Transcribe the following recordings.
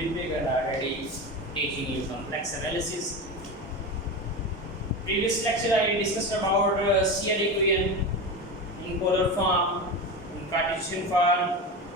Ritwik and I already teaching you complex analysis. Previous lecture I discussed about CL equation in polar form, in Cartesian form,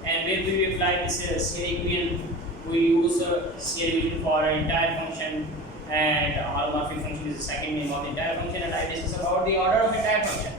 and where we apply this CL equation, we use CL equation for an entire function, and holomorphic function is the second name of the entire function. And I discussed about the order of entire function.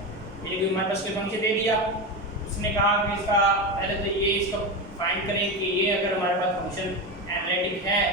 ये हमारे पास कोई function दे दिया, उसने कहा कि इसका पहले तो ये इसका फाइंड करें कि ये अगर हमारे पास फंक्शन एनालिटिक है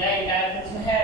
या इंटायर फंक्शन है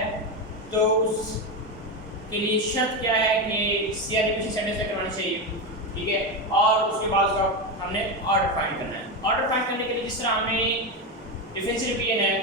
तो उसके लिए शर्त क्या है कि सीआर इक्वेशन सेटिस्फाई करवानी चाहिए, ठीक है। और उसके बाद उसका हमने ऑर्डर फाइंड करना है। ऑर्डर फाइंड करने के लिए जिस तरह हमें डिफरेंशियल इक्वेशन है,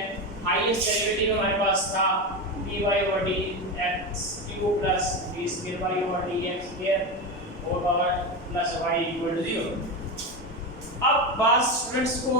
हाईएस्ट डेरिवेटिव हमारे पास था dy over dx cube plus d square y over dx square और power plus y equal to 0। अब बात स्टूडेंट्स को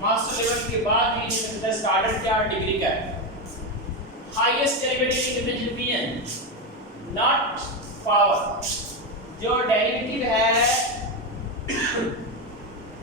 मास्टर लेवल के बाद भी इसका ऑर्डर क्या डिग्री का है। Highest derivative in differential equation not power, जो डेरिवेटिव है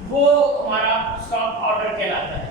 वो हमारा उसका ऑर्डर कहलाता है।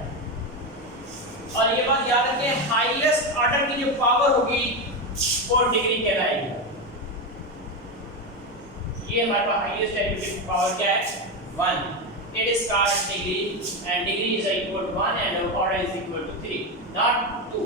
और ये बात याद रखें, हाईएस्ट ऑर्डर की जो पावर होगी वो डिग्री कहलाएगी। ये हमारे पास हाईएस्ट डेरिवेटिव पावर क्या है 1। It is called degree and degree is equal to 1 and order is equal to 3 not 2।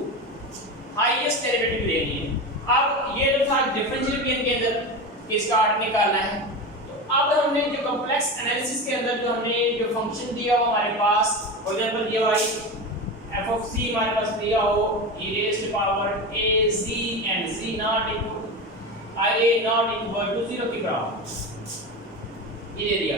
Highest derivative लेनी है। अब ये जो था डिफरेंशियल इक्वेशन के अंदर इसका ऑर्डर निकालना है। तो अब हमने जो कॉम्प्लेक्स एनालिसिस के अंदर जो हमने जो फंक्शन दिया हो हमारे पास, फॉर एग्जांपल ये वाई f of c हमारे पास दिया हो e raised to power a z and z not equal I not equal to 0 के बराबर ये दिया।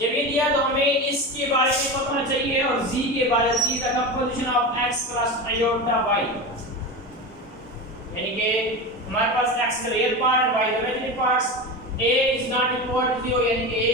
जब ये दिया तो हमें इसके बारे में पता होना चाहिए और z के बारे में z the composition of x plus iota y, यानी कि हमारे पास x का रियल पार्ट y का imaginary part. a is not equal to 0 यानी कि a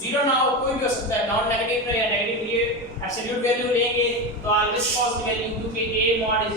0 ना हो, कोई भी हो सकता है, नॉन नेगेटिव या नेगेटिव लिए एब्सोल्यूट वैल्यू लेंगे तो ऑलवेज पॉजिटिव वैल्यू, क्योंकि a mod is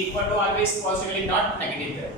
equal to always positive value not negative है।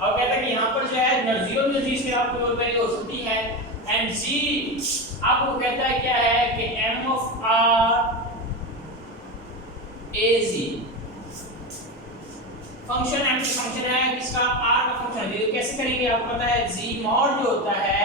अब कहता है कि यहाँ पर जो है 0 जी से आपको बोल वैल्यू हो सकती है एंड g आपको कहता है क्या है कि m of r a z function m का फंक्शन है, किसका r का फंक्शन है। तो कैसे करेंगे आपको पता है g mod जो होता है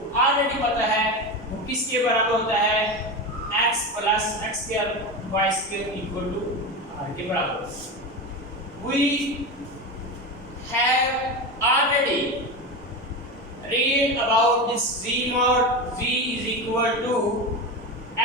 वो ऑलरेडी पता है वो किसके बराबर होता है x plus x square y square equal to r के बराबर। We have already read about this z mod z is equal to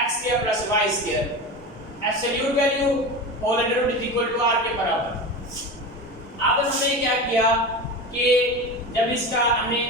x square plus y square, absolute value whole under root is equal to r के बराबर। अब हमने क्या किया कि जब इसका हमने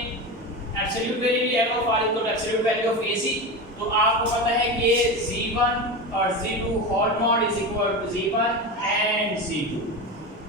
absolute value m of r equal to absolute value of ac, तो आपको पता है कि z1 और z2 whole mod is equal to z1 and z2।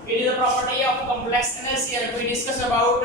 It is a property of complex analysis and we discussed about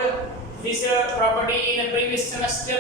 this property in a previous semester.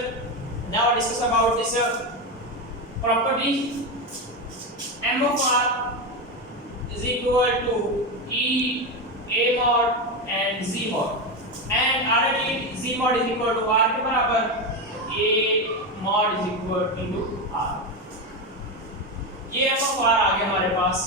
Now discuss about this property m of r is equal to e a mod and z mod and already z mod is equal to r के बराबर, a mod is equal to r। ये m of r आ गया हमारे पास,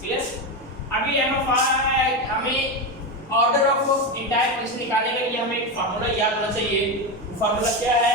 clear. अभी m of r है, हमें order of entire function निकालने के लिए हमें एक फार्मूला याद होना चाहिए। फार्मूला क्या है,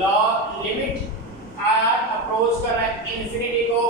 लॉग लिमिट r अप्रोच कर रहा है इन्फिनिटी को,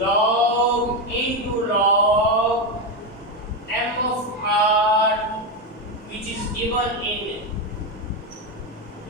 log into log m of r which is given in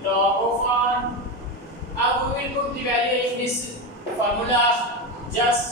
log of r। Now we will put the value in this formula, just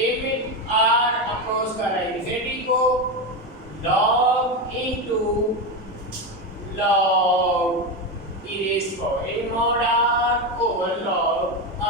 limit r approach कर रहा है infinity को, log into log e raised to power a mod r over log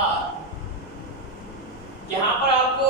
r। यहाँ पर आपको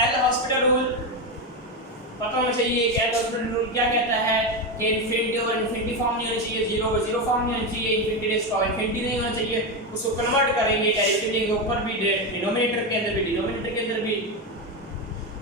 L hospital rule पता होना चाहिए। एल हॉस्पिटल रूल क्या कहता है कि इन्फिनिटी और इन्फिनिटी फॉर्म नहीं होना चाहिए, 0 और 0 फॉर्म नहीं होना चाहिए, इन्फिनिटी रेज़ टू इन्फिनिटी नहीं होना चाहिए। उसको कन्वर्ट करेंगे डेरिवेटिव के ऊपर भी, डिनोमिनेटर के अंदर भी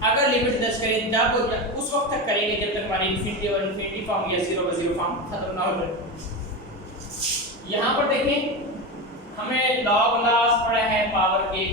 अगर लिमिट दर्ज करें तब उस वक्त तक करेंगे जब तक हमारी इन्फिनिटी और इन्फिनिटी फॉर्म या जीरो का जीरो फॉर्म खत्म ना हो जाए। यहाँ पर देखें हमें लॉग लॉस पड़ा है पावर के,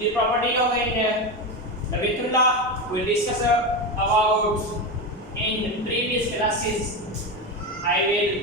the property of in Logarithm law we discuss about in previous classes. I will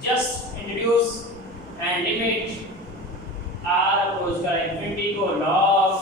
just introduce and limit r approach का infinity को log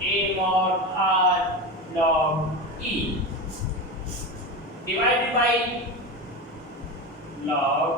a mod r log e divided by log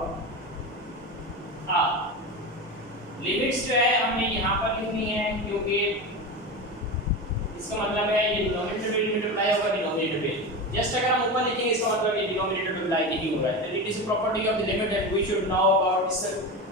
r। Limits जो है हमने यहाँ पर लिखनी है क्योंकि इसका मतलब है ये डिनोमिनेटर पे मल्टीप्लाई होगा डिनोमिनेटर पे। जस्ट अगर हम ऊपर लिखेंगे इसका मतलब ये डिनोमिनेटर पे मल्टीप्लाई नहीं होगा। That it is a property of the limit and we should know about this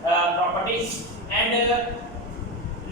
property and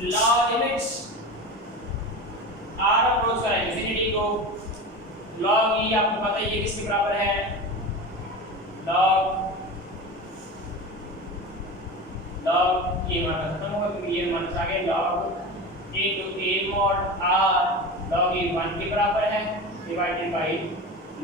law limits r approach कर इंफिनिटी को log e आपको पता ही है किसके बराबर है, log ये मान खत्म होगा क्योंकि ये मान आ गया log a to a mod r log e 1 के बराबर है divided by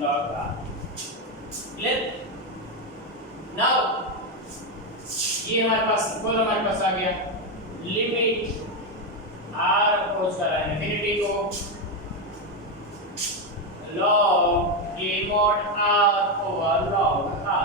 log r। Clear? Now ये हमारे पास इक्वल हमारे पास आ गया लिमिट r अप्रोच कर रहा है इंफिनिटी को log a mod r over log r।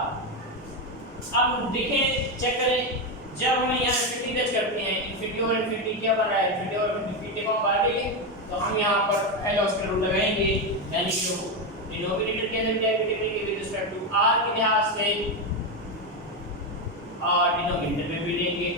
अब देखें चेक करें जब हम यहाँ इंफिनिटी टच करते हैं इंफिनिटी और इंफिनिटी क्या बन रहा है, इंफिनिटी और इंफिनिटी को हम बाहर लेंगे तो हम यहाँ पर एल हॉस्पिटल रूल लगाएंगे यानी कि डिनोमिनेटर के अंदर डेरिवेटिव लेंगे विद रिस्पेक्ट टू r के लिहाज से और डिनोमिनेटर में भी लेंगे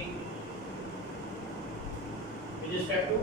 with respect to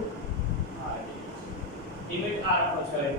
r। Limit r approach करें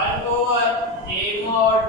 1 ओवर a mod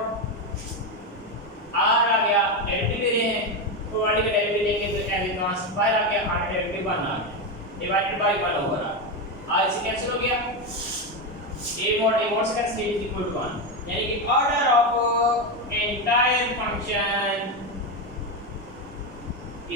r आ गया डेरिवेटिव ले रहे हैं तो वाली का डेरिवेटिव लेंगे तो एज ट्रांसफर आ गया r डेरिवेटिव 1 आ गया डिवाइडेड बाय 1 ओवर r इससे कैंसिल हो गया a mod से कैंसिल इज इक्वल टू 1 यानी कि order of entire function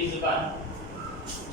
is 1।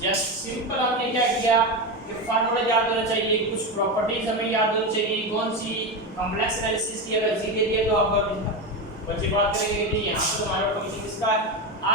Just simple हमने क्या किया कि फार्मूला याद होना चाहिए, कुछ प्रॉपर्टीज हमें याद होनी चाहिए। कौन सी कॉम्प्लेक्स एनालिसिस की अगर जी दे दिया तो आप बच्चे बात करेंगे कि यहाँ पर हमारा फंक्शन किसका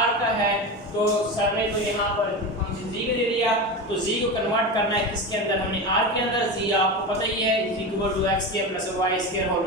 r का है तो सर ने तो यहाँ पर फंक्शन g को दे दिया तो g को कन्वर्ट करना है किसके अंदर, हमने r के अंदर। g आपको पता ही है is equal to x square plus y square whole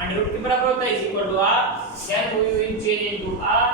under root के बराबर होता है is equal to r, then we will change into r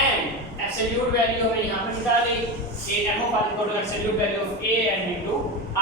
and absolute value हमें यहाँ पर निकाली a m of r equal to absolute value of a and into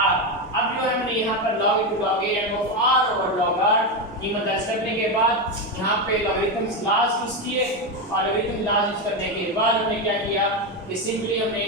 r। अब जो हमने यहाँ पर log into log a m of r over log r कीमत दर्ज करने के बाद यहाँ पे लॉगरिथम्स लाज यूज किए और लॉगरिथम लाज यूज करने के बाद हमने क्या किया कि सिंपली हमने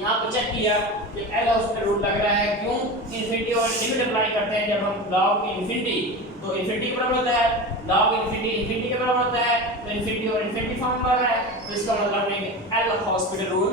यहाँ पे चेक किया कि एल हॉस्पिटल रूल लग रहा है क्यों इंफिनिटी और लिमिट अप्लाई करते हैं जब हम log इंफिनिटी तो इंफिनिटी के बराबर होता है, log इंफिनिटी इंफिनिटी के बराबर होता है तो इंफिनिटी और इंफिनिटी फॉर्म बन रहा है तो इसका मतलब हमने एल हॉस्पिटल रूल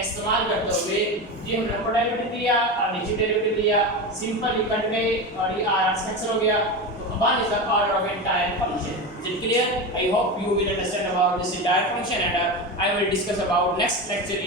इस्तेमाल करते हुए जी हमने ऊपर डेरिवेटिव लिया और नीचे डेरिवेटिव लिया, सिंपल ही कट गए और ये r कैंसिल हो गया। One is the order of entire function. Is it clear? I hope you will understand about this entire function and I will discuss about next lecture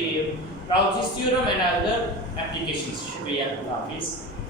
about this theorem and other applications. Shukriya. Allah Hafiz.